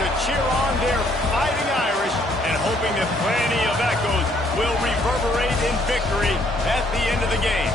to cheer on their Fighting Irish and hoping that plenty of echoes will reverberate in victory at the end of the game.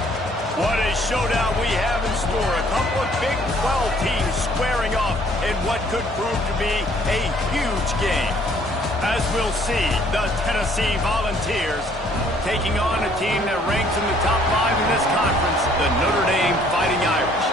What a showdown we have in store. A couple of Big 12 teams squaring off in what could prove to be a huge game. As we'll see, the Tennessee Volunteers taking on a team that ranks in the top 5 in this conference, the Notre Dame Fighting Irish.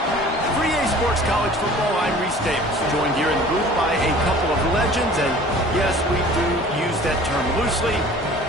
For EA Sports College Football, I'm Reese Davis, joined here in the booth by a couple of legends, and yes, we do use that term loosely.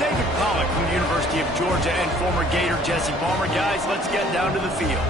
David Pollack from the University of Georgia and former Gator Jesse Palmer. Guys, let's get down to the field.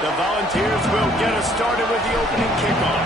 The Volunteers will get us started with the opening kickoff.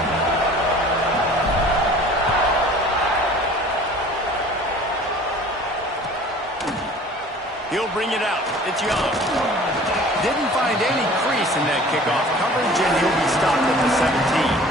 He'll bring it out. It's Young. Didn't find any crease in that kickoff coverage, and he'll be stopped at the 17.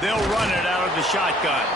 They'll run it out of the shotgun.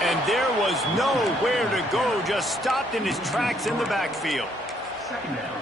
And there was nowhere to go, just stopped in his tracks in the backfield.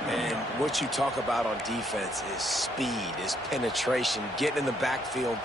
And what you talk about on defense is speed, is penetration, getting in the backfield,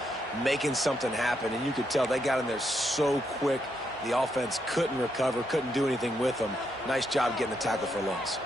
making something happen. And you could tell they got in there so quick, the offense couldn't recover, couldn't do anything with them. Nice job getting the tackle for a loss.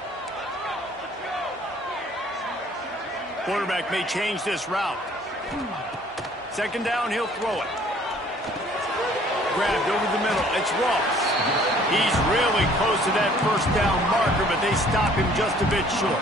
Quarterback may change this route. Second down, he'll throw it. Grabbed over the middle. It's Ross. He's really close to that first down marker, but they stop him just a bit short.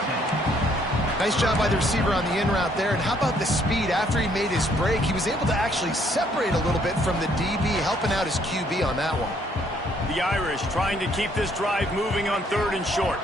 Nice job by the receiver on the in route there. And how about the speed after he made his break? He was able to actually separate a little bit from the DB, helping out his QB on that one. The Irish trying to keep this drive moving on 3rd and short.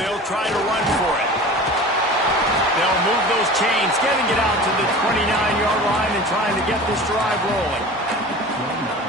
They'll try to run for it. They'll move those chains, getting it out to the 29-yard line and trying to get this drive rolling.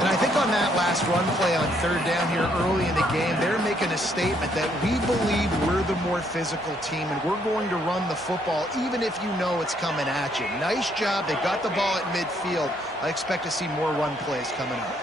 And I think on that last run play on 3rd down here early in the game, they're making a statement that we believe we're the more physical team and we're going to run the football even if you know it's coming at you. Nice job. They got the ball at midfield. I expect to see more run plays coming up.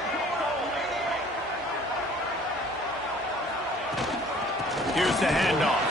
Here's the handoff.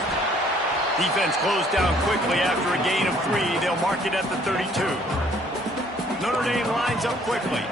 Defense closed down quickly after a gain of 3. They'll mark it at the 32. Notre Dame lines up quickly.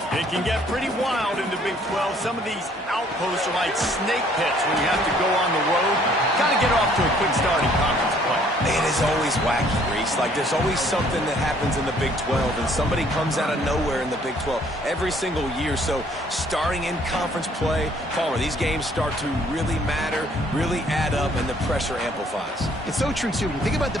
It can get pretty wild in the Big 12. Some of these outposts are like snake pits when you have to go on the road. Got to get off to a quick start in conference play. It is always wacky, Reese. Like, there's always something that happens in the Big 12, and somebody comes out of nowhere in the Big 12 every single year. So, starting in conference play, Palmer, these games start to really matter, really add up, and the pressure amplifies. It's so true, too. When you think about the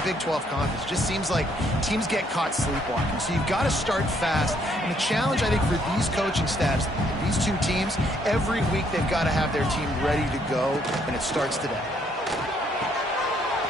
Big 12 conference, it just seems like teams get caught sleepwalking. So, you've got to start fast. And the challenge, I think, for these coaching staffs, these two teams, every week they've got to have their team ready to go, and it starts today.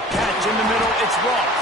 Catch in the middle, it's Ross.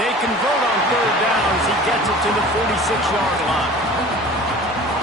They convert on 3rd down as he gets it to the 46-yard line.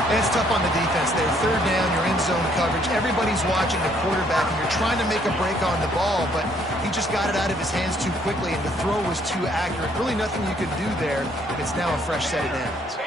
And it's tough on the defense there. 3rd down, you're in zone coverage. Everybody's watching the quarterback, and you're trying to make a break on the ball, but he just got it out of his hands too quickly, and the throw was too accurate. Really nothing you can do there. It's now a fresh set of downs.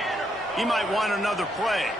He might want another play.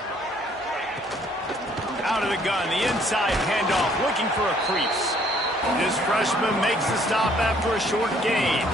Out of the gun, the inside handoff, looking for a crease. This freshman makes the stop after a short gain.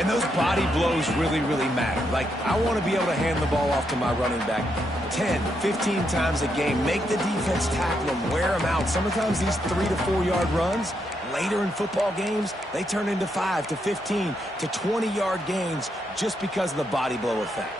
And those body blows really, really matter. Like, I want to be able to hand the ball off to my running back 10, 15 times a game. Make the defense tackle them, wear them out. Sometimes these 3 to 4 yard runs, later in football games, they turn into 5 to 15 to 20-yard gains just because of the body blow effect.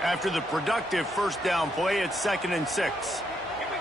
After the productive first down play, it's 2nd and 6. Here we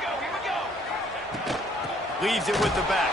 go. Leaves it with the back.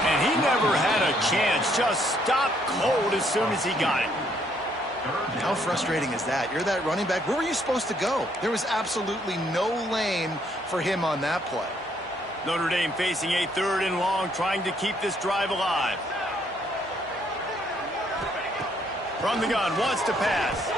And he never had a chance. Just stopped cold as soon as he got it. How frustrating is that? You're that running back. Where were you supposed to go? There was absolutely no lane for him on that play. Notre Dame facing a 3rd and long, trying to keep this drive alive. From the gun, wants to pass.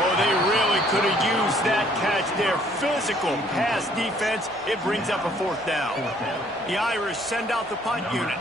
Oh, they really could have used that catch there. Physical pass defense. It brings up a 4th down. The Irish send out the punt unit.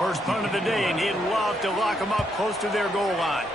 First punt of the day, and he'd love to lock them up close to their goal line.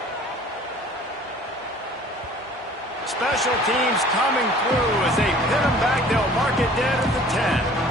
Special teams coming through as they pin them back. They'll mark it dead at the 10.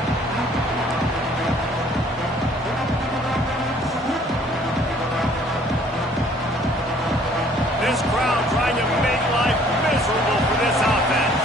This crowd trying to make life miserable for this offense.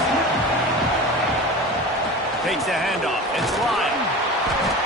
Takes the handoff. It's Lyle.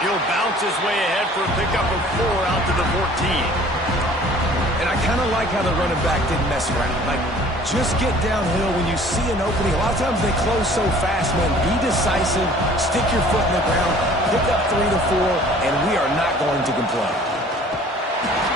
He'll bounce his way ahead for a pickup of 4 out to the 14. And I kind of like how the running back didn't mess around. Like, just get downhill when you see an opening. A lot of times they close so fast, man. Be decisive. Stick your foot in the ground. Pick up 3 to 4, and we are not going to complain.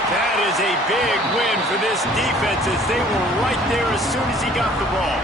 That is a big win for this defense as they were right there as soon as he got the ball.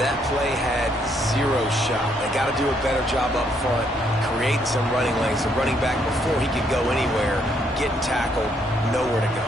That play had 0 shot. They got to do a better job up front, creating some running lanes. The running back, before he could go anywhere, getting tackled, nowhere to go.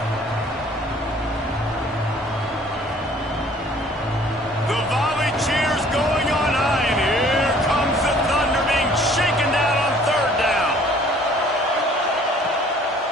The volley cheers going on high, and here comes the Thunder being shaken down on 3rd down.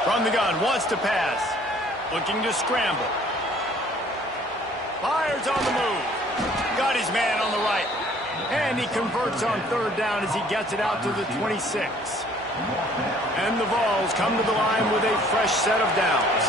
From the gun, wants to pass. Looking to scramble. Fires on the move. Got his man on the right. And he converts on 3rd down as he gets it out to the 26. And the Vols come to the line with a fresh set of downs.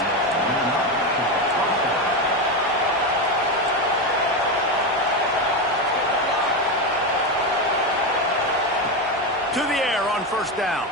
To the air on 1st down.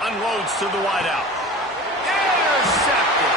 Unloads to the wideout. Intercepted.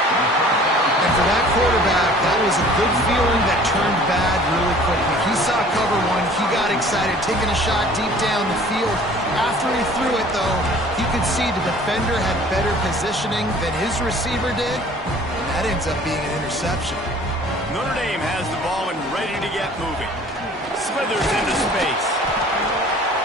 And for that quarterback, that was a good feeling that turned bad really quickly. He saw cover 1. He got excited, taking a shot deep down the field. After he threw it, though, he could see the defender had better positioning than his receiver did. And that ends up being an interception. Notre Dame has the ball and ready to get moving. Slithers into space.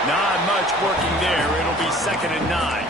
Not much working there. It'll be 2nd and 9.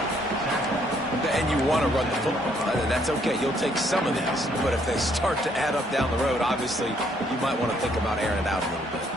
And you want to run the football. That's okay. You'll take some of these. But if they start to add up down the road, obviously, you might want to think about airing it out a little bit.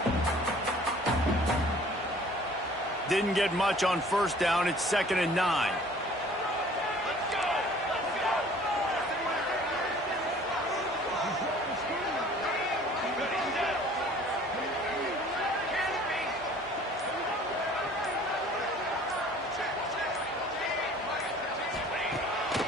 Didn't get much on 1st down. It's 2nd and 9.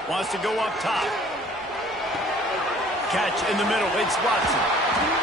Wants to go up top. Catch in the middle. It's Watson.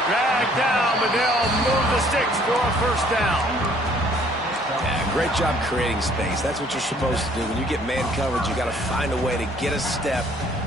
Dragged down, but they'll move the sticks for a 1st down. Yeah, great job creating space. That's what you're supposed to do. When you get man coverage, you got to find a way to get a step,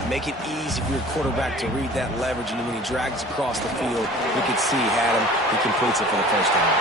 make it easy for your quarterback to read that leverage, and when he drags across the field, you can see he had him. He completes it for the 1st down.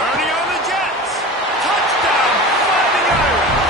Purdy on the Jets. Touchdown, Fighting Irish.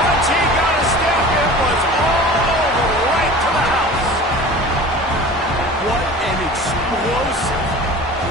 Once he got a step, it was all over, right to the house. What an explosive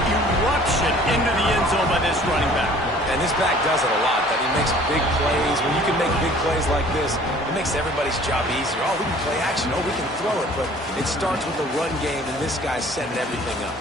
eruption into the end zone by this running back. And this back does it a lot. That he makes big plays. When you can make big plays like this, it makes everybody's job easier. Oh, we can play action. Oh, we can throw it. But it starts with the run game, and this guy's setting everything up.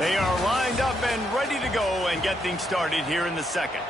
They are lined up and ready to go and get things started here in the 2nd.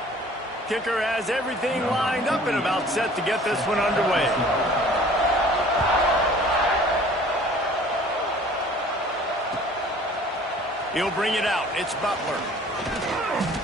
Kicker has everything lined up and about set to get this one underway. He'll bring it out. It's Butler.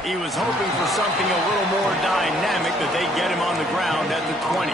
He was hoping for something a little more dynamic, but they get him on the ground at the 20.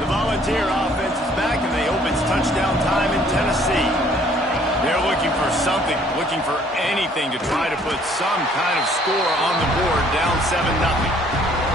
The Volunteer offense is back, and they hope it's touchdown time in Tennessee. They're looking for something, looking for anything to try to put some kind of score on the board, down 7-0.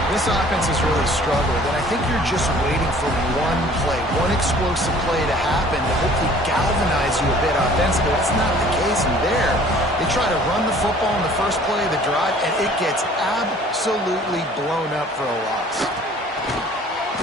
This offense has really struggled, and I think you're just waiting for one play, one explosive play to happen to hopefully galvanize you a bit offensively. That's not the case in there. They try to run the football in the first play of the drive, and it gets absolutely blown up for a loss.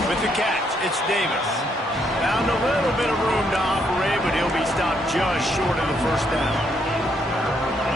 With the catch, it's Davis. Found a little bit of room to operate, but he'll be stopped just short of the 1st down.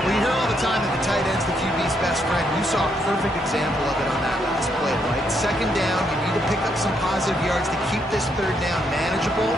Well, you hear all the time that the tight end's the QB's best friend. You saw a perfect example of it on that last play, right? Second down, you need to pick up some positive yards to keep this third down manageable.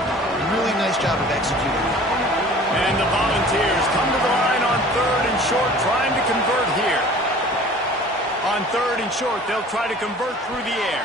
Really nice job of executing that. And the Volunteers come to the line on 3rd and short, trying to convert here. On 3rd and short, they'll try to convert through the air.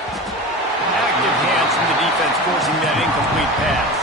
Active hands from the defense forcing that incomplete pass.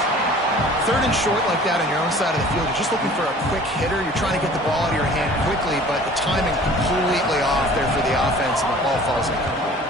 3rd and short like that on your own side of the field, you're just looking for a quick hitter. You're trying to get the ball out of your hand quickly, but the timing completely off there for the offense, and the ball falls incomplete.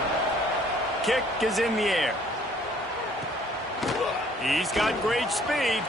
Kick is in the air. He's got great speed.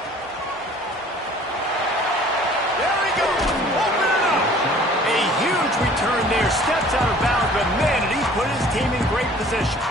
There he goes. Open it up. A huge return there. Steps out of bounds, but man, he's put his team in great position.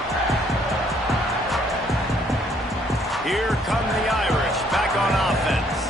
Here come the Irish, back on offense.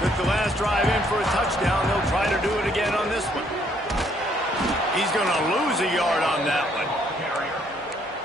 Took the last drive in for a touchdown. They'll try to do it again on this one. He's going to lose a yard on that one.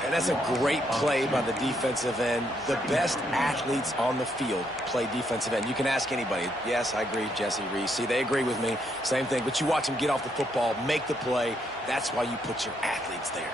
And that's a great play by the defensive end. The best athletes on the field play defensive end. You can ask anybody. Yes, I agree, Jesse Reese. See, they agree with me. Same thing. But you watch them get off the football, make the play. That's why you put your athletes there.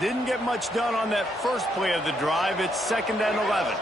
Didn't get much done on that first play of the drive. It's 2nd and 11.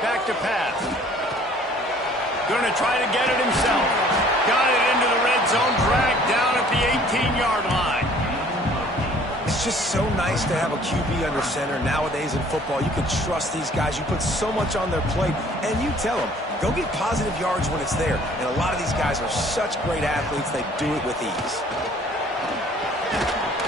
Back to pass. Going to try to get it himself. Got it into the red zone, dragged down at the 18-yard line. It's just so nice to have a QB under center. Nowadays in football, you can trust these guys. You put so much on their plate, and you tell them, go get positive yards when it's there. And a lot of these guys are such great athletes, they do it with ease.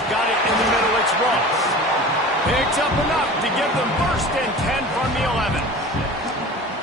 Got it in the middle, it's Ross. Picks up enough to give them 1st and 10 from the 11.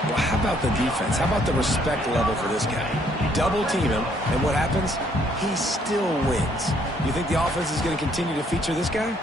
Well, how about the defense? How about the respect level for this guy? Double team him, and what happens? He still wins. You think the offense is going to continue to feature this guy?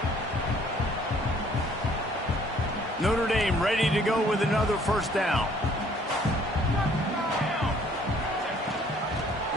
Notre Dame ready to go with another 1st down.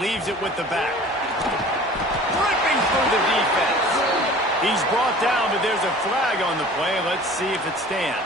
Leaves it with the back. Ripping through the defense. He's brought down, but there's a flag on the play. Let's see if it stands.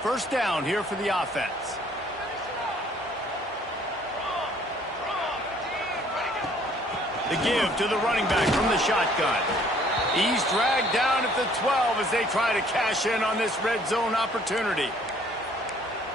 First down here for the offense. The give to the running back from the shotgun. He's dragged down at the 12 as they try to cash in on this red zone opportunity.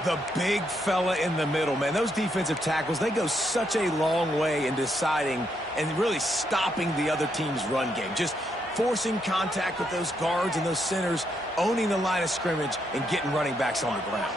The big fella in the middle, man. Those defensive tackles, they go such a long way in deciding and really stopping the other team's run game. Just forcing contact with those guards and those centers, owning the line of scrimmage, and getting running backs on the ground.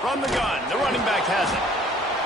From the gun, the running back has it.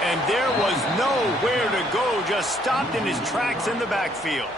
And there was nowhere to go, just stopped in his tracks in the backfield.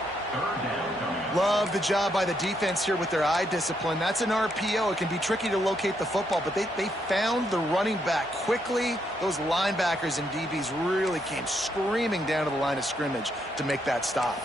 Love the job by the defense here with their eye discipline. That's an RPO. It can be tricky to locate the football, but they found the running back quickly. Those linebackers and DBs really came screaming down to the line of scrimmage to make that stop.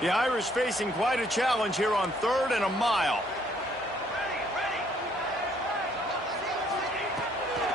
The Irish facing quite a challenge here on 3rd and a mile.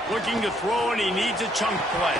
Looking to throw, and he needs a chunk play.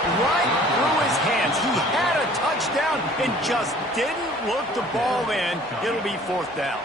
Right through his hands. He had a touchdown and just didn't look the ball in. It'll be 4th down.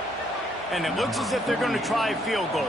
And it looks as if they're going to try a field goal.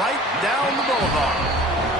Right down the boulevard.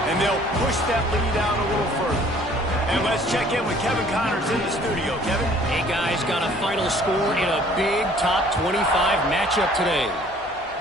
And they'll push that lead out a little further. And let's check in with Kevin Connors in the studio. Kevin? Hey, guys, got a final score in a big top 25 matchup today.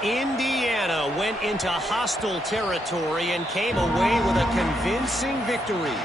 Indiana went into hostile territory and came away with a convincing victory.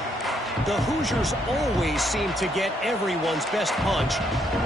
The Hoosiers always seem to get everyone's best punch,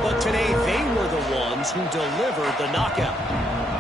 but today they were the ones who delivered the knockout.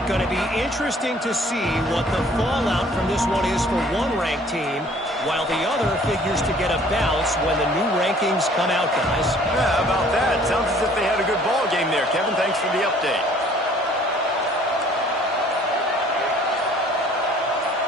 Going to be interesting to see what the fallout from this one is for one ranked team, while the other figures to get a bounce when the new rankings come out, guys. Yeah, how about that? Sounds as if they had a good ball game there. Kevin, thanks for the update.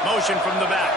Motion from the back.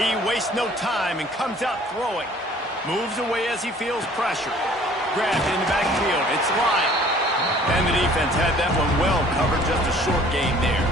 He wastes no time and comes out throwing. Moves away as he feels pressure. Grabbed in the backfield. It's Lyle. And the defense had that one well covered. Just a short game there.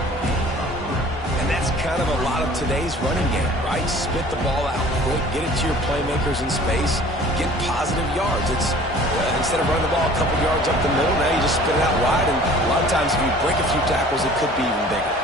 And that's kind of a lot of today's running game, right? Spit the ball out quick, get it to your playmakers in space, get positive yards. It's instead of running the ball a couple yards up the middle, now you just spit it out wide, and a lot of times if you break a few tackles, it could be even bigger.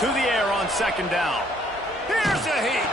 To the air on second down. Here's a heat.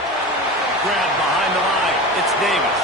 Grab behind the line. It's Davis.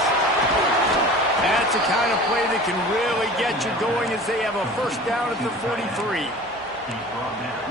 That's the kind of play that can really get you going as they have a first down at the 43.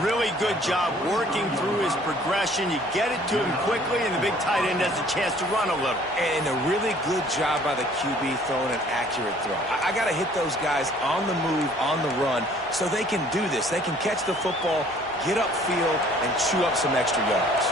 Really good job working through his progression. You get it to him quickly, and the big tight end has a chance to run a little. And a really good job by the QB throwing an accurate throw. I got to hit those guys on the move, on the run, so they can do this. They can catch the football, get upfield, and chew up some extra yards.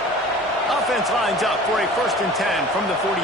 Offense lines up for a 1st and 10 from the 43.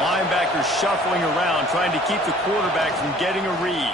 Linebackers shuffling around, trying to keep the quarterback from getting a read.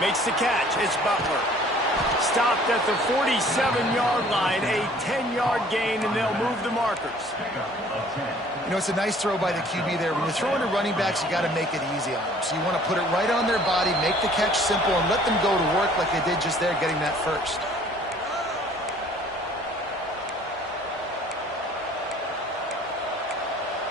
Makes the catch. It's Butler. Stopped at the 47-yard line, a 10-yard gain, and they'll move the markers. You know, it's a nice throw by the QB there. When you're throwing to running backs, you got to make it easy on them. So you want to put it right on their body, make the catch simple, and let them go to work like they did just there, getting that first.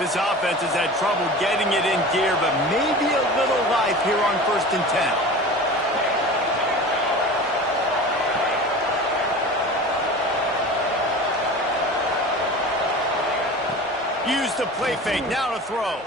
This offense has had trouble getting it in gear, but maybe a little life here on 1st and 10. Use the play fake, now to throw.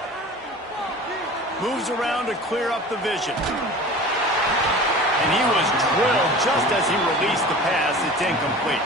Moves around to clear up the vision. And he was drilled just as he released the pass. It's incomplete.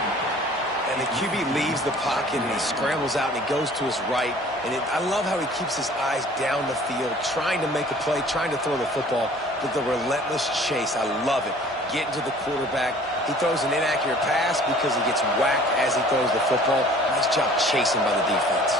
And the QB leaves the pocket, and he scrambles out, and he goes to his right. And I love how he keeps his eyes down the field, trying to make a play, trying to throw the football, but the relentless chase, I love it. Getting to the quarterback. He throws an inaccurate pass because he gets whacked as he throws the football. Nice job chasing by the defense.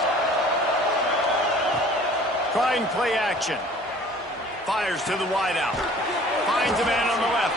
Trying play action. Fires to the wideout. Finds a man on the left.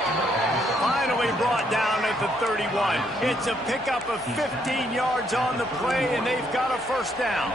Finally brought down at the 31. It's a pickup of 15 yards on the play, and they've got a first down.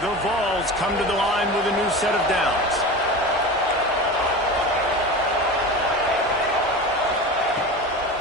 The Vols come to the line with a new set of downs.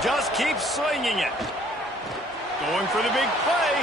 Just keep slinging it. Going for the big play.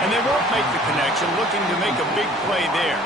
And they won't make the connection, looking to make a big play there.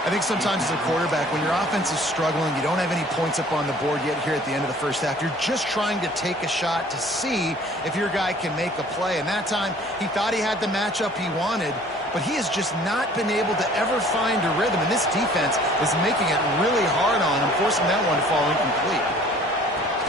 I think sometimes as a quarterback, when your offense is struggling, you don't have any points up on the board yet here at the end of the first half. You're just trying to take a shot to see if your guy can make a play. And that time, he thought he had the matchup he wanted, but he has just not been able to ever find a rhythm. And this defense is making it really hard on him, forcing that one to fall incomplete.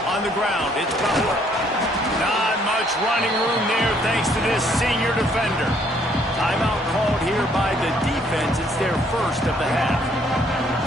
On the ground, it's Butler. Not much running room there thanks to this senior defender. Timeout called here by the defense. It's their first of the half.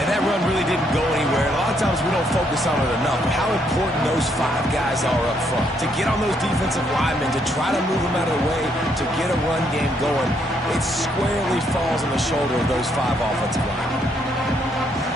And that run really didn't go anywhere. A lot of times we don't focus on it enough. How important those 5 guys are up front. To get on those defensive linemen, to try to move them out of the way, to get a run game going, it squarely falls on the shoulder of those 5 offensive linemen.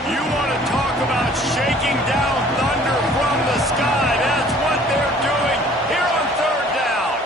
You want to talk about shaking down thunder from the sky. That's what they're doing here on 3rd down.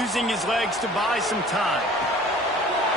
Using his legs to buy some time.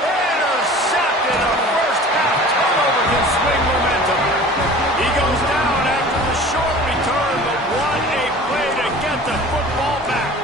Intercepted. A first half turnover can swing momentum. He goes down after the short return, but what a play to get the football back.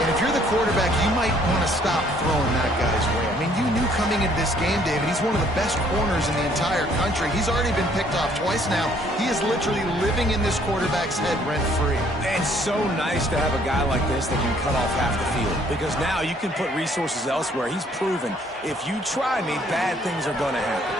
And if you're the quarterback, you might want to stop throwing that guy's way. I mean, you knew coming into this game, David, he's one of the best corners in the entire country. He's already been picked off twice now. He is literally living in this quarterback's head rent-free. And so nice to have a guy like this that can cut off half the field, because now you can put resources elsewhere. He's proven if you try me, bad things are going to happen.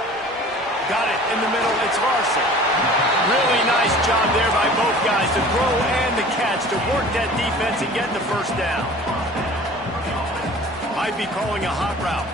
Got it in the middle. It's Larson. Really nice job there by both guys to throw and the catch to work that defense and get the first down. Might be calling a hot route.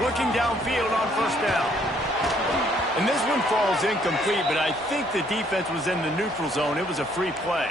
Looking downfield on first down. And this one falls incomplete, but I think the defense was in the neutral zone. It was a free play.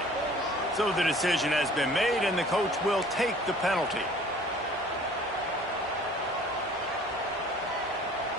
So the decision has been made, and the coach will take the penalty.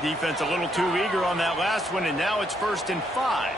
Defense a little too eager on that last one, and now it's 1st and 5.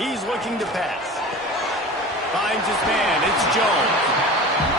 He's looking to pass. Finds his man. It's Jones.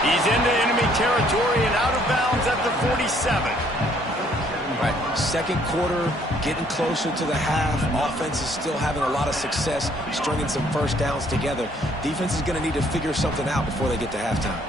He's into enemy territory and out of bounds at the 47. Right, second quarter, getting closer to the half. Offense is still having a lot of success, stringing some first downs together. Defense is going to need to figure something out before they get to halftime.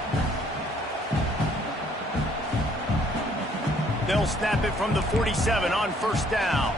They'll snap it from the 47 on first down.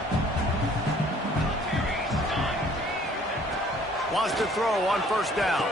Wants to throw on first down.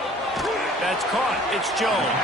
That's caught. It's Jones.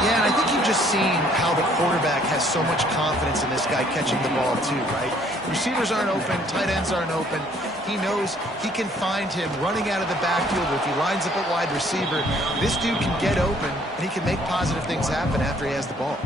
Yeah, and I think you've just seen how the quarterback has so much confidence in this guy catching the ball too, right? Receivers aren't open, tight ends aren't open. He knows he can find him running out of the backfield. If he lines up at wide receiver, this dude can get open, and he can make positive things happen after he has the ball.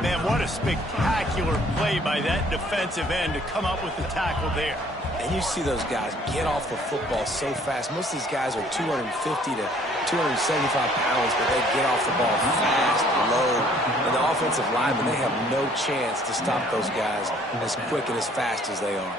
Man, what a spectacular play by that defensive end to come up with the tackle there. And you see those guys get off the football so fast. Most of these guys are 250 to 275 pounds, but they get off the ball fast, low. And the offensive linemen, they have no chance to stop those guys as quick and as fast as they are.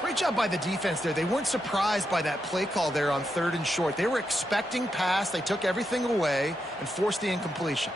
Great job by the defense there. They weren't surprised by that play call there on 3rd and short. They were expecting pass. They took everything away and forced the incompletion.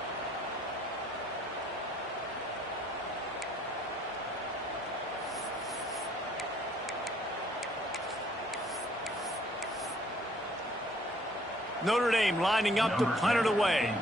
Notre Dame lining up to punt it away.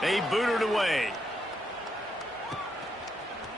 They boot it away.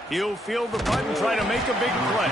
He'll field the punt and try to make a big play.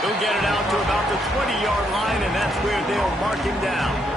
He'll get it out to about the 20-yard line, and that's where they'll mark him down.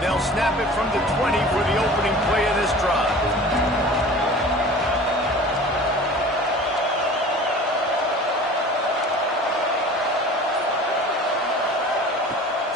They'll snap it from the 20 for the opening play of this drive.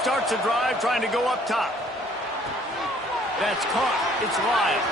Starts the drive trying to go up top. That's caught. It's Lyle.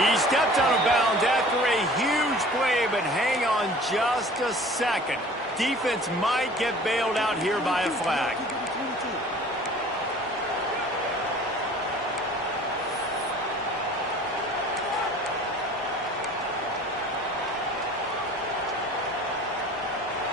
He stepped out of bounds after a huge play, but hang on just a second. Defense might get bailed out here by a flag.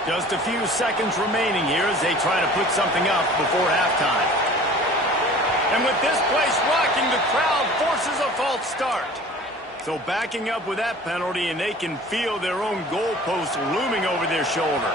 Just a few seconds remaining here as they try to put something up before halftime. And with this place rocking, the crowd forces a false start. So backing up with that penalty, and they can feel their own goalpost looming over their shoulder.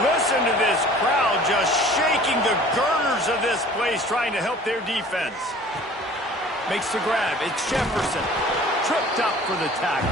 Listen to this crowd just shaking the girders of this place, trying to help their defense. Makes the grab. It's Jefferson. Tripped up for the tackle.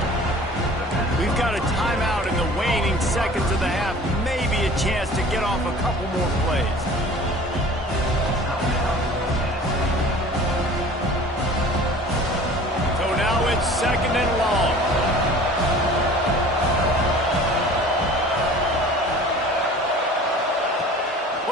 We've got a timeout in the waning seconds of the half. Maybe a chance to get off a couple more plays. So now it's 2nd and long.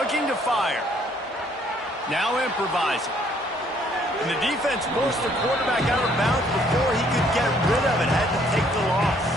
Looking to fire. Now improvising. And the defense forced the quarterback out of bounds before he could get rid of it. Had to take the loss.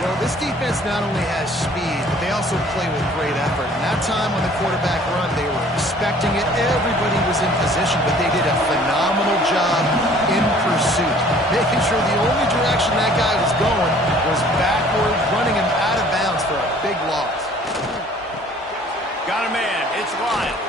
Well, this defense not only has speed, but they also play with great effort. And that time on the quarterback run, they were expecting it. Everybody was in position, but they did a phenomenal job in pursuit, making sure the only direction that guy was going was backward, running him out of bounds for a big loss. Got a man. It's Lyle.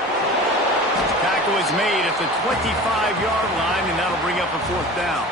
Tackle is made at the 25-yard line, and that'll bring up a 4th down.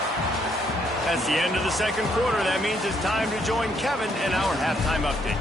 That's the end of the 2nd quarter. That means it's time to join Kevin in our halftime update.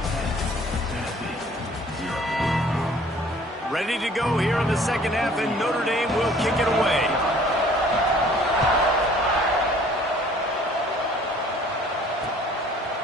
Ready to go here in the 2nd half, and Notre Dame will kick it away.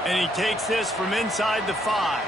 And he takes this from inside the 5.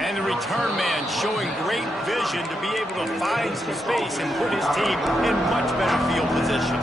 And the return man showing great vision to be able to find some space and put his team in much better field position.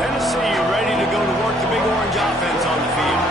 Tennessee ready to go to work the Big Orange offense on the field.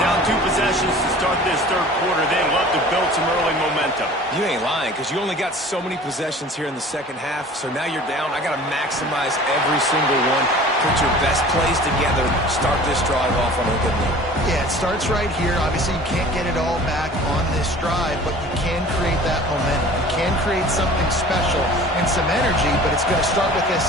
Down 2 possessions to start this 3rd quarter. They love to build some early momentum. You ain't lying, because you only got so many possessions here in the second half, so now you're down. I got to maximize every single one. Put your best plays together. Start this drive off on a good note. Yeah, it starts right here. Obviously, you can't get it all back on this drive, but you can create that momentum. You can create something special and some energy, but it's going to start with this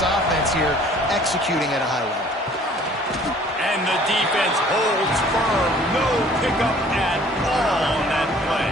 offense here executing at a high level. And the defense holds firm. No pickup at all on that play.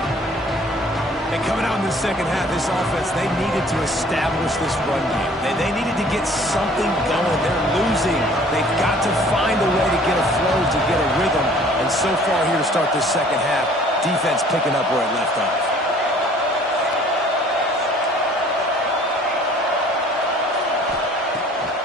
And coming out in the second half, this offense, they needed to establish this run game. They needed to get something going. They're losing. They've got to find a way to get a flow, to get a rhythm. And so far here to start this second half, defense picking up where it left off.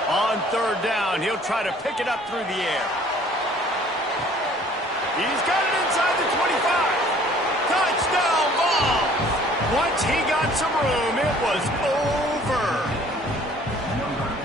On third down, he'll try to pick it up through the air. He's got it inside the 25. Touchdown ball. Once he got some room, it was over.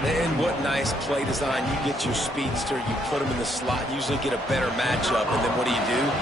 And what nice play design. You get your speedster, you put him in the slot, usually get a better matchup, and then what do? You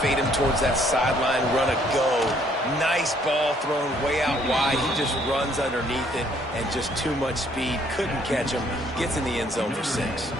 fade him towards that sideline, run a go. Nice ball thrown way out wide. He just runs underneath it, and just too much speed. Couldn't catch him. Gets in the end zone for 6.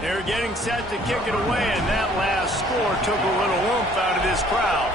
They're getting set to kick it away, and that last score took a little oomph out of this crowd.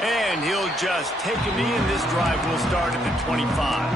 And he'll just take a knee, and this drive will start at the 25.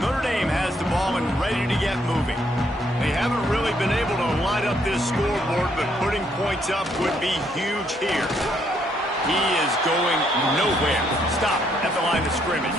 Notre Dame has the ball and ready to get moving. They haven't really been able to light up this scoreboard, but putting points up would be huge here. He is going nowhere. Stop at the line of scrimmage.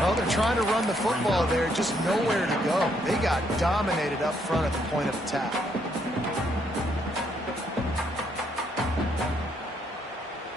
Well, they're trying to run the football there, just nowhere to go. They got dominated up front at the point of attack.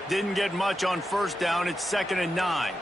Didn't get much on first down. It's 2nd and 9.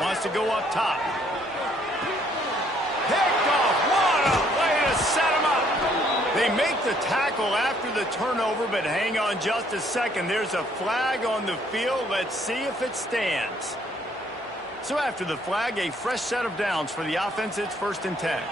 Wants to go up top. Picked off. What a way to set him up. They make the tackle after the turnover, but hang on just a second. There's a flag on the field. Let's see if it stands. So after the flag, a fresh set of downs for the offense. It's 1st and 10.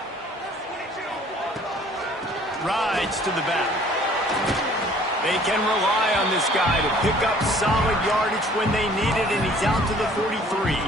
Rides to the back. They can rely on this guy to pick up solid yardage when they need it, and he's out to the 43.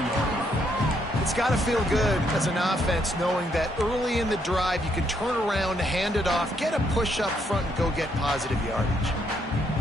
It's got to feel good as an offense knowing that early in the drive you can turn around, hand it off, get a push up front, and go get positive yardage.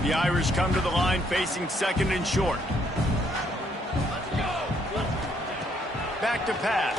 The Irish come to the line facing 2nd and short. Back to pass.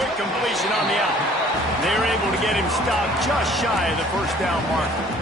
Quick completion on the out. They're able to get him stopped just shy of the first down marker.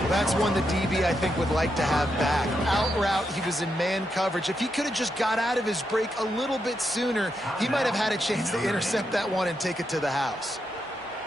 Well, that's one the DB, I think, would like to have back. Out route, he was in man coverage. If he could have just got out of his break a little bit sooner, he might have had a chance to intercept that one and take it to the house.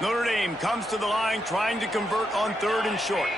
Notre Dame comes to the line trying to convert on 3rd and short.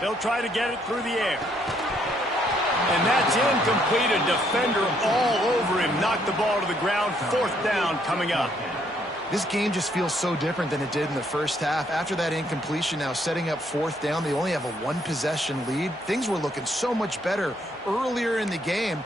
They'll try to get it through the air. And that's incomplete. A defender all over him. Knocked the ball to the ground. 4th down coming up. This game just feels so different than it did in the first half. After that incompletion, now setting up 4th down, they only have a 1-possession lead. Things were looking so much better earlier in the game.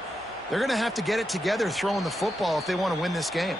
They're going to have to get it together throwing the football if they want to win this game.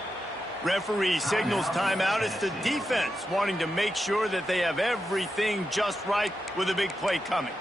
Referee signals timeout. It's the defense wanting to make sure that they have everything just right with a big play coming.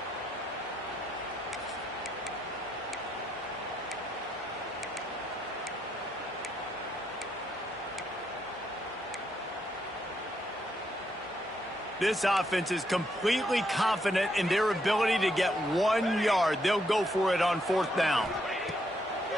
This offense is completely confident in their ability to get 1 yard. They'll go for it on 4th down.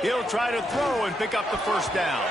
He'll try to throw and pick up the 1st down.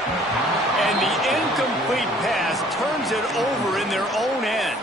And the incomplete pass turns it over in their own end.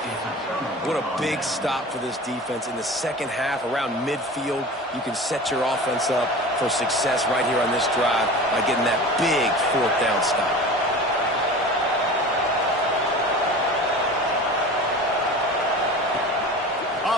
What a big stop for this defense in the second half. Around midfield, you can set your offense up for success right here on this drive by getting that big 4th down stop.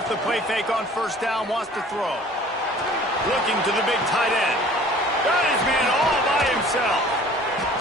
off the play fake on first down, wants to throw. Looking to the big tight end. Got his man all by himself.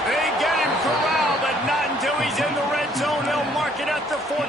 They get him corralled, but not until he's in the red zone. They'll mark it at the 14.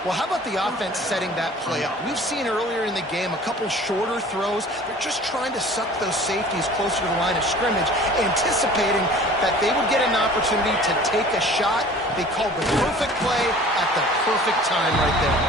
Well, how about the offense setting that play up? We've seen earlier in the game a couple shorter throws. They're just trying to suck those safeties closer to the line of scrimmage, anticipating that they would get an opportunity to take a shot. They called the perfect play at the perfect time right there.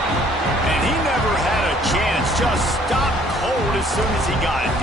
And he never had a chance. Just stopped cold as soon as he got it.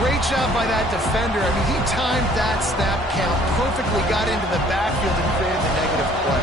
Great job by that defender. I mean, he timed that snap count perfectly, got into the backfield and created the negative play.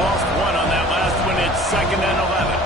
Lost one on that last one. It's 2nd and 11.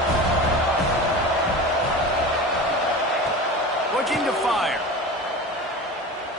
Looking to fire.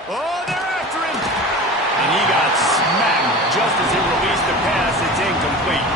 Oh, they're after him. And he got smacked just as he released the pass. It's incomplete.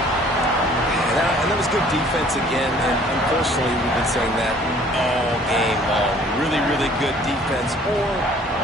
And that was good defense again. And unfortunately, we've been saying that all game long. Really, really good defense. Or,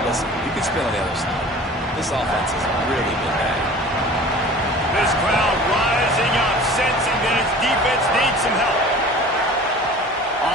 listen, you can spin on the other side. This offense has really been bad. This crowd rising up, sensing that its defense needs some help.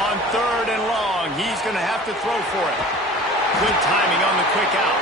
On 3rd and long, he's going to have to throw for it. Good timing on the quick out.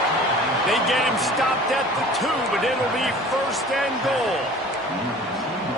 They get him stopped at the 2, but it'll be 1st and goal.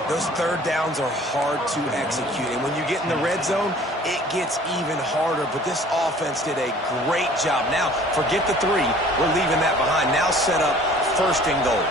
Those 3rd downs are hard to execute. And when you get in the red zone, it gets even harder. But this offense did a great job. Now, forget the 3. We're leaving that behind. Now set up 1st and goal.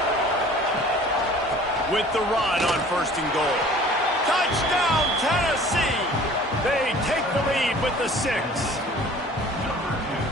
With the run on 1st and goal. Touchdown, Tennessee! They take the lead with the 6.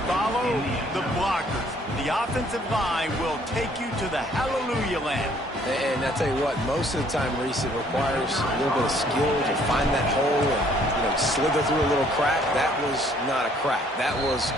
Follow the blockers. The offensive line will take you to the hallelujah land. And I tell you what, most of the time, Reese, it requires a little bit of skill to find that hole and, slither through a little crack. That was not a crack. That was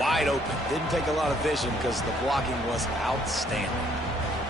wide open. Didn't take a lot of vision because the blocking was outstanding.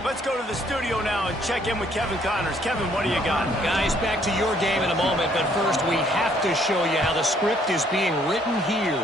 Let's go to the studio now and check in with Kevin Connors. Kevin, what do you got? Guys, back to your game in a moment, but first we have to show you how the script is being written here.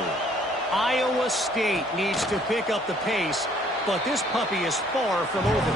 Iowa State needs to pick up the pace, but this puppy is far from over.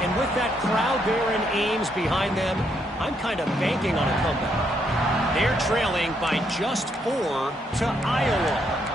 And with that crowd there in Ames behind them, I'm kind of banking on a comeback. They're trailing by just 4 to Iowa.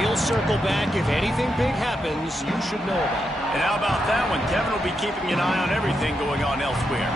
We'll circle back. If anything big happens, you should know about it. And how about that one? Kevin will be keeping an eye on everything going on elsewhere.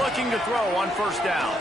Looking to throw on 1st down.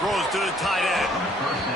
Throws to the tight end.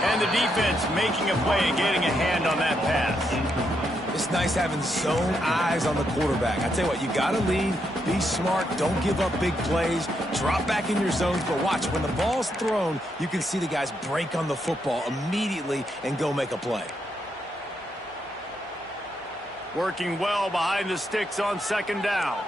And the defense making a play and getting a hand on that pass. It's nice having zone eyes on the quarterback. I tell you what, you got to lead, be smart, don't give up big plays, drop back in your zones, but watch, when the ball's thrown, you can see the guys break on the football immediately and go make a play. Working well behind the sticks on 2nd down.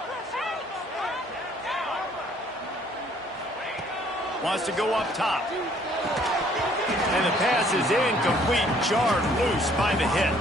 Wants to go up top. And the pass is incomplete, jarred loose by the hit.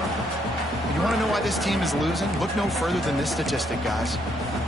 You want to know why this team is losing? Look no further than this statistic, guys.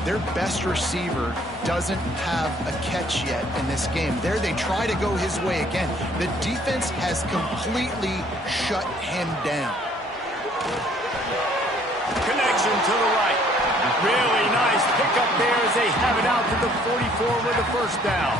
Their best receiver doesn't have a catch yet in this game. There they try to go his way again. The defense has completely shut him down. Connection to the right. Really nice pickup there as they have it out to the 44 with the 1st down.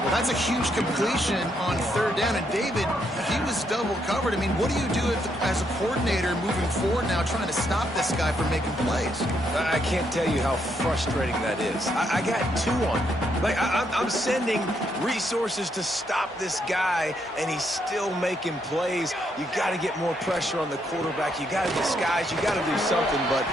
Well, that's a huge completion on 3rd down. And David, he was double covered. I mean, what do you do as a coordinator moving forward now trying to stop this guy from making plays? I can't tell you how frustrating that is. I got 2 on him. Like, I'm sending resources to stop this guy, and he's still making plays. You got to get more pressure on the quarterback. You got to disguise. You got to do something. But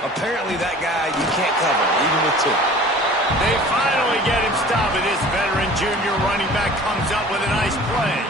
apparently that guy, you can't cover, even with 2. They finally get him stopped, and this veteran junior running back comes up with a nice play.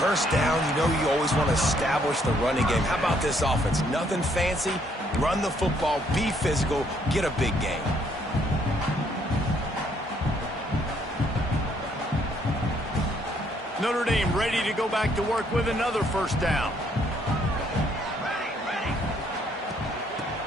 1st down, you always want to establish the running game. How about this offense? Nothing fancy. Run the football, be physical, get a big game. Notre Dame ready to go back to work with another 1st down.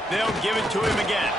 They'll give it to him again.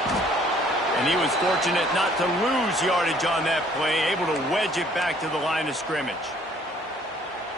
And he was fortunate not to lose yardage on that play, able to wedge it back to the line of scrimmage.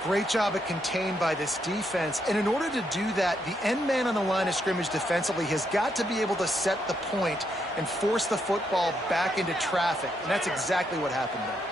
Great job at contained by this defense. And in order to do that, the end man on the line of scrimmage defensively has got to be able to set the point and force the football back into traffic. And that's exactly what happened there.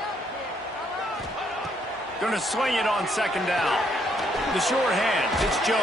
Going to sling it on second down. The short hand, it's Jones.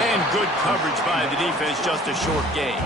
And good coverage by the defense, just a short gain.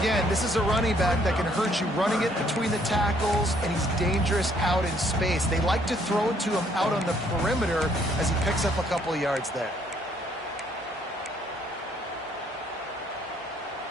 Again, this is a running back that can hurt you running it between the tackles, and he's dangerous out in space. They like to throw it to him out on the perimeter as he picks up a couple of yards there.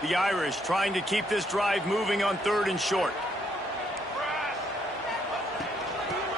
The Irish trying to keep this drive moving on 3rd and short.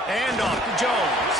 And off to Jones.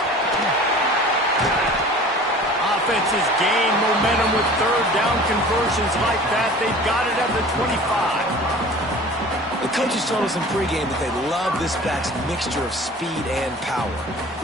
Offenses gain momentum with 3rd down conversions like that. They've got it at the 25. The coaches told us in pregame that they love this back's mixture of speed and power.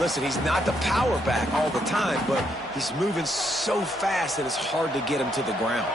Listen, he's not the power back all the time, but he's moving so fast that it's hard to get him to the ground.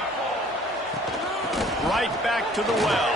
Right back to the well.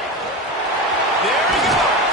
There he goes.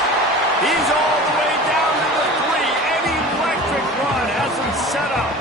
He's all the way down to the 3. An electric run has him set up.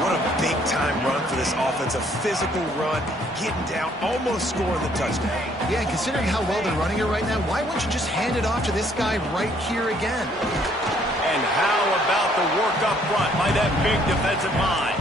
What a big-time run for this offense. A physical run, getting down, almost scoring the touchdown. Yeah, and considering how well they're running it right now, why wouldn't you just hand it off to this guy right here again? And how about the work up front by that big defensive line?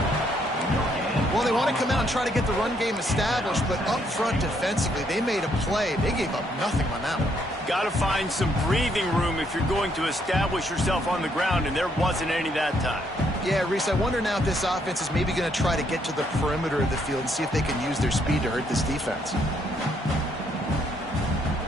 Well, they want to come out and try to get the run game established, but up front defensively, they made a play. They gave up nothing on that one. Got to find some breathing room if you're going to establish yourself on the ground, and there wasn't any that time. Yeah, Reese, I wonder now if this offense is maybe going to try to get to the perimeter of the field and see if they can use their speed to hurt this defense.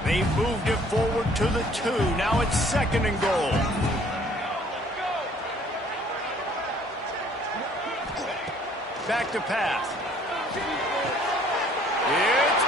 They moved it forward to the 2. Now it's 2nd and goal. Back to pass. It's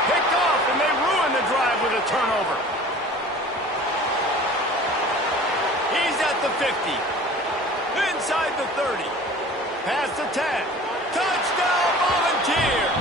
picked off, and they ruin the drive with a turnover. He's at the 50. Inside the 30. Past the 10. Touchdown Volunteers!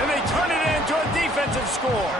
And they turn it into a defensive score.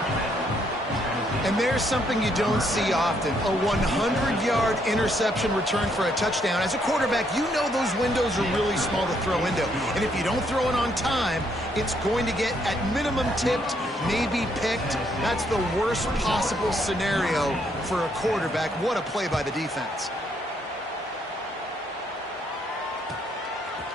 And there's something you don't see often, a 100-yard interception return for a touchdown. As a quarterback, you know those windows are really small to throw into. And if you don't throw it on time, it's going to get, at minimum, tipped, maybe picked. That's the worst possible scenario for a quarterback. What a play by the defense.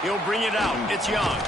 He'll bring it out. It's Young.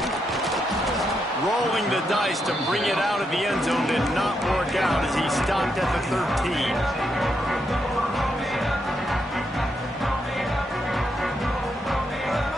Rolling the dice to bring it out of the end zone did not work out as he stopped at the 13.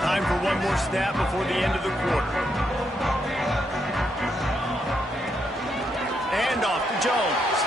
Time for one more snap before the end of the quarter. And off to Jones.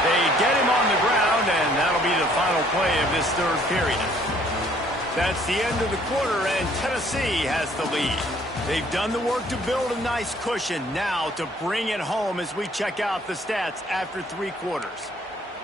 They get him on the ground, and that'll be the final play of this 3rd period. That's the end of the quarter, and Tennessee has the lead. They've done the work to build a nice cushion. Now to bring it home as we check out the stats after 3 quarters.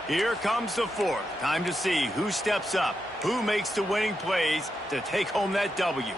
Here comes the 4th. Time to see who steps up, who makes the winning plays to take home that W.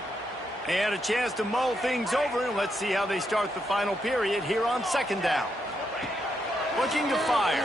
And a chance to mull things over, and let's see how they start the final period here on 2nd down. Looking to fire.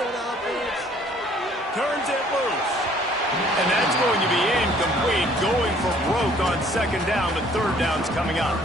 Turns it loose. And that's going to be incomplete, going for broke on 2nd down, but 3rd down's coming up.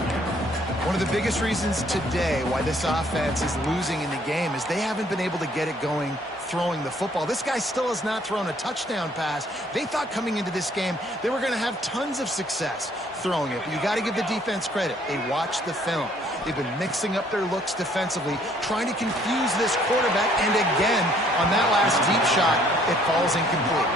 One of the biggest reasons today why this offense is losing in the game is they haven't been able to get it going throwing the football. This guy still has not thrown a touchdown pass. They thought coming into this game they were going to have tons of success throwing it. But you got to give the defense credit. They watched the film. They've been mixing up their looks defensively, trying to confuse this quarterback. And again, on that last deep shot, it falls incomplete.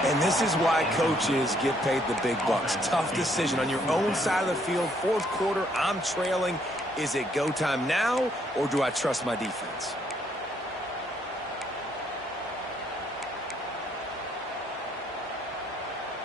And this is why coaches get paid the big bucks. Tough decision on your own side of the field. 4th quarter, I'm trailing. Is it go time now, or do I trust my defense?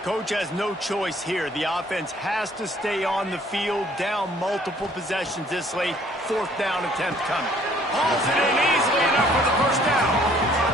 Coach has no choice here. The offense has to stay on the field, down multiple possessions this late. 4th down attempt coming. Hauls it in easily enough for the 1st down.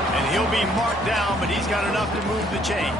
And he'll be marked down, but he's got enough to move the chains.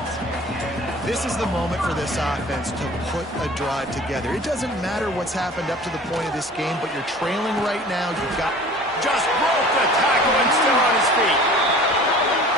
This is the moment for this offense to put a drive together. It doesn't matter what's happened up to the point of this game, but you're trailing right now. You've got... Just broke the tackle and still on his feet.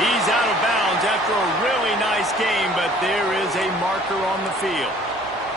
He's out of bounds after a really nice game, but there is a marker on the field.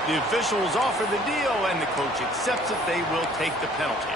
The officials offer the deal, and the coach accepts it. They will take the penalty.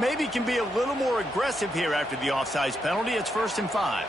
Maybe can be a little more aggressive here after the offsides penalty. It's 1st and 5.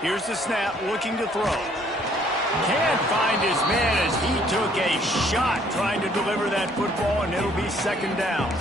Here's the snap, looking to throw. Can't find his man as he took a shot trying to deliver that football, and it'll be 2nd down.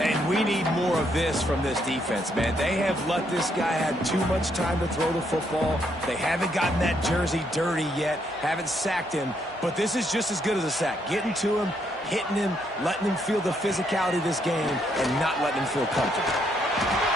And we need more of this from this defense, man. They have let this guy have too much time to throw the football. They haven't gotten that jersey dirty yet, haven't sacked him. But this is just as good as a sack. Getting to him, hitting him, letting him feel the physicality of this game, and not letting him feel comfortable.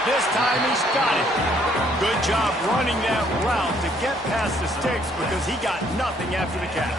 This time he's got it. Good job running that route to get past the sticks because he got nothing after the catch.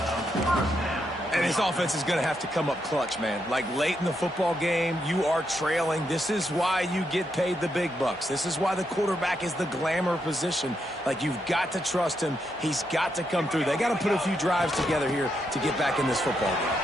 And his offense is going to have to come up clutch, man. Like late in the football game, you are trailing. This is why you get paid the big bucks. This is why the quarterback is the glamour position. Like, you've got to trust him. He's got to come through. They got to put a few drives together here to get back in this football game.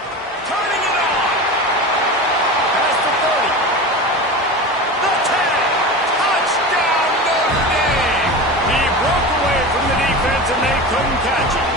Turning it on. Past the 30. The 10. Touchdown, Notre Dame. He broke away from the defense, and they couldn't catch him.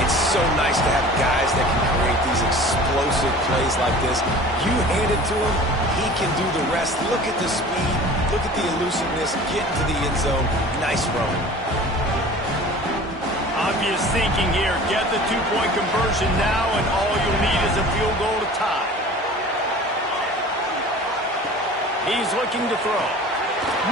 It's so nice to have guys that can create these explosive plays like this. You hand it to him, he can do the rest. Look at the speed, look at the elusiveness, get into the end zone. Nice run. Obvious thinking here. Get the 2-point conversion now, and all you'll need is a field goal to tie. He's looking to throw.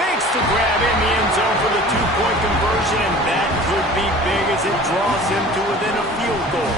Makes the grab in the end zone for the 2-point conversion, and that could be big as it draws him to within a field goal.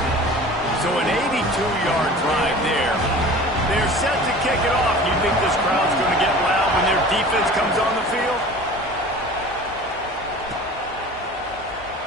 So an 82-yard drive there. They're set to kick it off. You think this crowd's going to get loud when their defense comes on the field?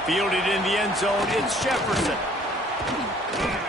Fielded in the end zone, it's Jefferson.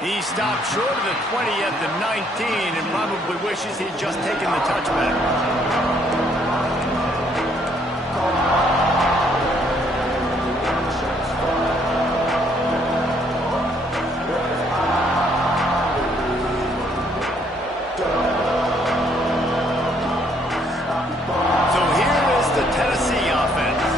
He stopped short of the 20 at the 19 and probably wishes he'd just taken the touchback.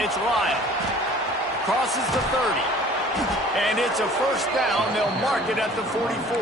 It's Lyle. Crosses the 30. And it's a 1st down. They'll mark it at the 44.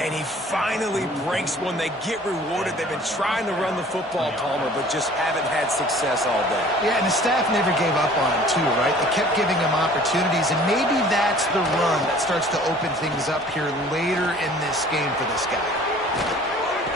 And he finally breaks one. They get rewarded. They've been trying to run the football, Palmer, but just haven't had success all day. Yeah, and the staff never gave up on him, too, right? They kept giving him opportunities, and maybe that's the run that starts to open things up here later in this game for this guy.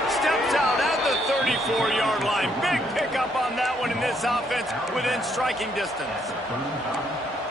Steps out at the 34-yard line. Big pickup on that one in this offense within striking distance.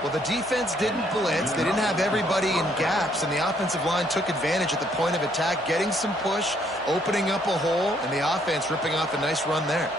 Well, the defense didn't blitz. They didn't have everybody in gaps, and the offensive line took advantage at the point of attack, getting some push, opening up a hole, and the offense ripping off a nice run there.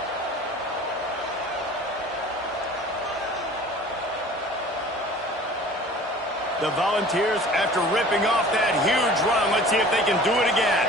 The Volunteers, after ripping off that huge run, let's see if they can do it again.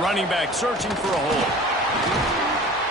Running back searching for a hole.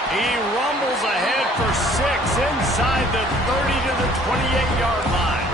He rumbles ahead for 6 inside the 30 to the 28-yard line.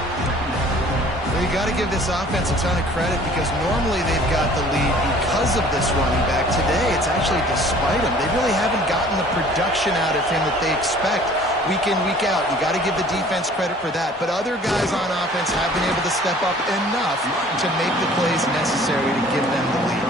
Well, you got to give this offense a ton of credit because normally they've got the lead because of this running back. Today, it's actually despite him. They really haven't gotten the production out of him that they expect week in, week out. You got to give the defense credit for that. But other guys on offense have been able to step up enough to make the plays necessary to give them the lead.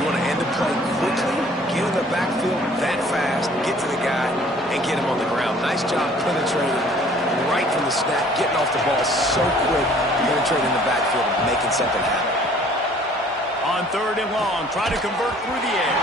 You want to end the play quickly, get in the backfield that fast, get to the guy, and get him on the ground. Nice job penetrating right from the snap, getting off the ball so quick, penetrating the backfield, making something happen. On 3rd and long, try to convert through the air.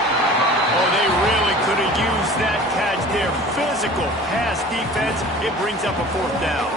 Oh, they really could have used that catch there. Physical pass defense. It brings up a 4th down.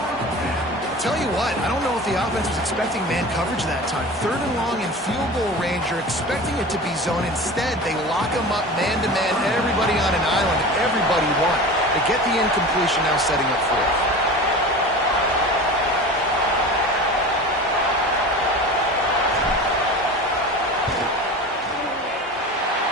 Tell you what, I don't know if the offense was expecting man coverage that time. 3rd and long in field goal range, you're expecting it to be zone. Instead, they lock them up man-to-man, everybody on an island, everybody won. They get the incompletion, now setting up 4th.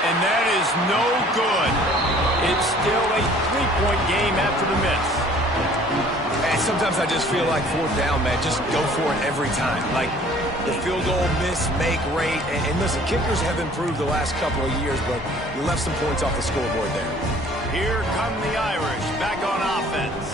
And that is no good. It's still a 3-point game after the miss. And sometimes I just feel like 4th down, man. Just go for it every time. Like the field goal miss, make rate. And listen, kickers have improved the last couple of years, but you left some points off the scoreboard there. Here come the Irish back on offense.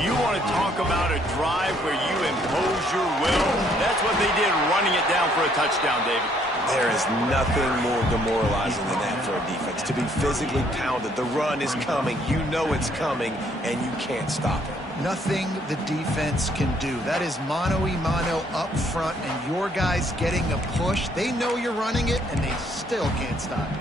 You want to talk about a drive where you impose your will? That's what they did, running it down for a touchdown, David. There is nothing more demoralizing than that for a defense. To be physically pounded, the run is coming, you know it's coming, and you can't stop it. Nothing the defense can do. That is mano-a-mano up front, and your guys getting a push. They know you're running it, and they still can't stop it.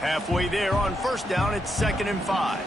Halfway there on first down, it's 2nd and 5.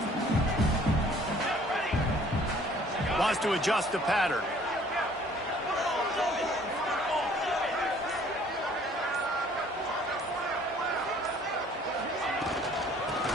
Wants to adjust the pattern.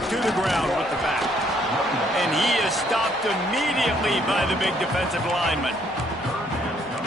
To the ground with the back. And he is stopped immediately by the big defensive lineman.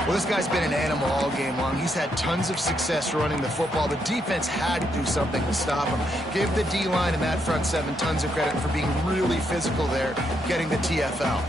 Well, this guy's been an animal all game long. He's had tons of success running the football. The defense had to do something to stop him. Give the D-line and that front seven tons of credit for being really physical there, getting the TFL.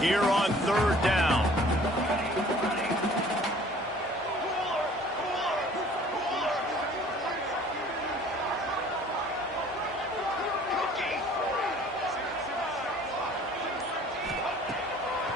Here on 3rd down.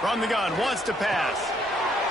From the gun, wants to pass.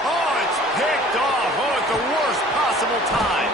Oh, it's picked off. Oh, at the worst possible time.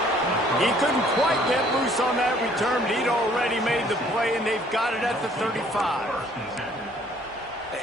He couldn't quite get loose on that return, but he'd already made the play, and they've got it at the 35.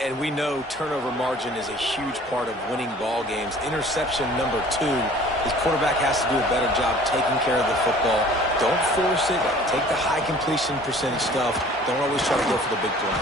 And we know turnover margin is a huge part of winning ball games. Interception number 2, his quarterback has to do a better job taking care of the football. Don't force it. Take the high completion percentage stuff. Don't always try to go for the big play.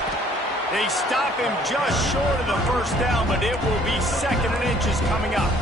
They stop him just short of the first down, but it will be 2nd and inches coming up.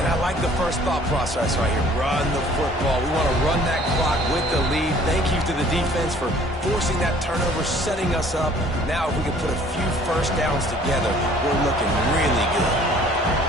And I like the first thought process right here. Run the football. We want to run that clock with the lead. Thank you to the defense for forcing that turnover, setting us up. Now if we can put a few first downs together, we're looking really good.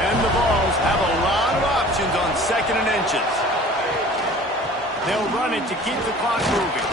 And the Vols have a lot of options on 2nd and inches. They'll run it to keep the clock moving.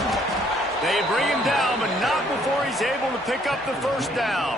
They bring him down, but not before he's able to pick up the first down.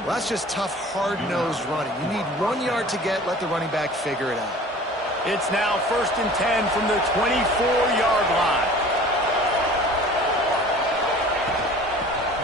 Well, that's just tough, hard-nosed running. You need 1 yard to get, let the running back figure it out. It's now 1st and 10 from the 24-yard line.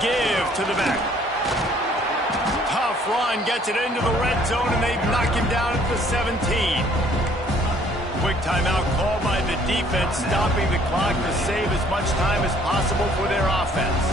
Give to the back. Tough run, gets it into the red zone, and they knock him down at the 17. Quick timeout called by the defense, stopping the clock to save as much time as possible for their offense.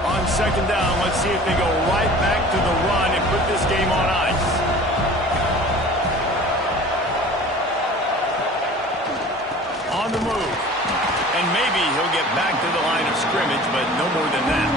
On 2nd down, let's see if they go right back to the run and put this game on ice. On the move. And maybe he'll get back to the line of scrimmage, but no more than that.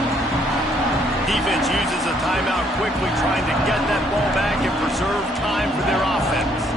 Defense uses a timeout quickly, trying to get that ball back and preserve time for their offense.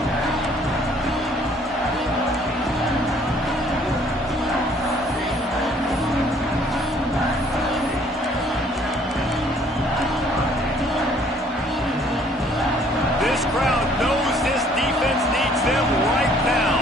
Crowd knows this defense needs them right now.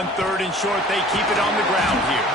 On 3rd and short, they keep it on the ground here.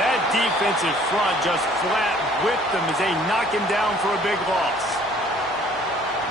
That defensive front just flat whipped them as they knock him down for a big loss.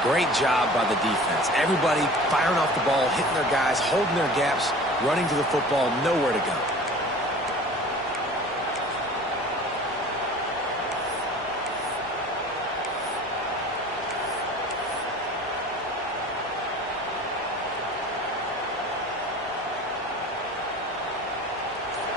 Great job by the defense. Everybody firing off the ball, hitting their guys, holding their gaps, running to the football, nowhere to go.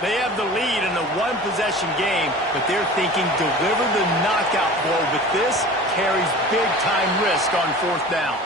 They have the lead in a one-possession game, but they're thinking deliver the knockout blow, but this carries big-time risk on 4th down.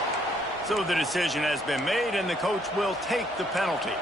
So the decision has been made, and the coach will take the penalty.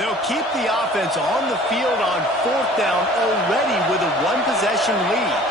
They'll keep the offense on the field on 4th down already with a one-possession lead.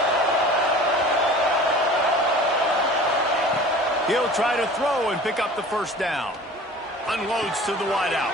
He'll try to throw and pick up the first down. Unloads to the wideout.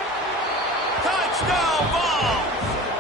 Touchdown ball!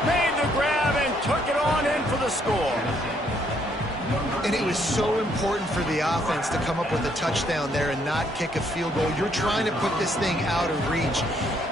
Made the grab and took it on in for the score. And it was so important for the offense to come up with a touchdown there and not kick a field goal. You're trying to put this thing out of reach.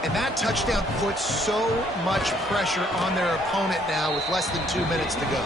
And that touchdown puts so much pressure on their opponent now with less than 2 minutes to go.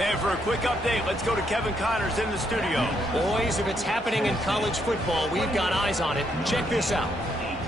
And for a quick update, let's go to Kevin Connors in the studio. Boys, if it's happening in college football, we've got eyes on it. Check this out.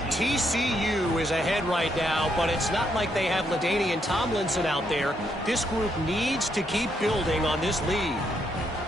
TCU is ahead right now, but it's not like they have LaDainian Tomlinson out there. This group needs to keep building on this lead.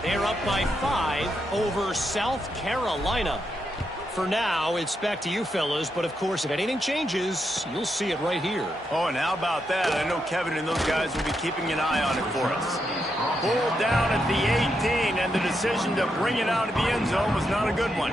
They're up by 5 over South Carolina. For now, it's back to you fellas, but of course, if anything changes, you'll see it right here. Oh, and how about that? I know Kevin and those guys will be keeping an eye on it for us. Pulled down at the 18, and the decision to bring it out of the end zone was not a good one.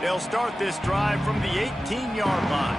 They'll start this drive from the 18-yard line.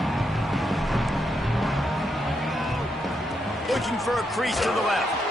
Looking for a crease to the left.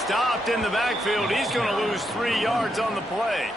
Stopped in the backfield. He's going to lose 3 yards on the play.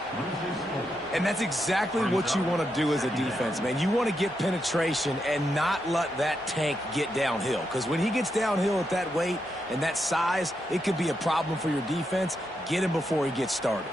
And that's exactly what you want to do as a defense, man. You want to get penetration and not let that tank get downhill. Because when he gets downhill at that weight and that size, it could be a problem for your defense. Get him before he gets started.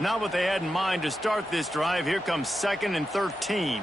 Not what they had in mind to start this drive. Here comes 2nd and 13.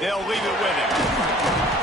They'll leave it with him.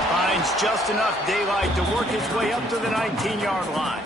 Finds just enough daylight to work his way up to the 19-yard line.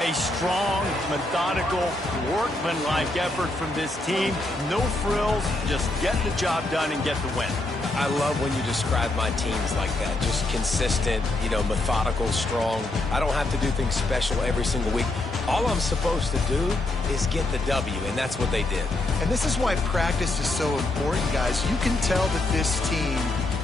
A strong, methodical, workmanlike effort from this team. No frills, just get the job done and get the win. I love when you describe my teams like that. Just consistent, methodical, strong. I don't have to do things special every single week. All I'm supposed to do is get the W, and that's what they did. And this is why practice is so important, guys. You can tell that this team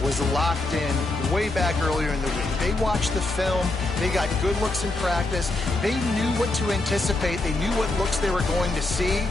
was locked in way back earlier in the week. They watched the film. They got good looks in practice. They knew what to anticipate. They knew what looks they were going to see.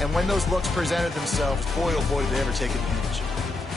And when those looks presented themselves, boy, oh boy, did they ever take advantage.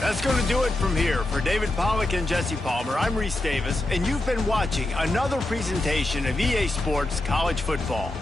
That's going to do it from here. For David Pollack and Jesse Palmer, I'm Reese Davis, and you've been watching another presentation of EA Sports College Football.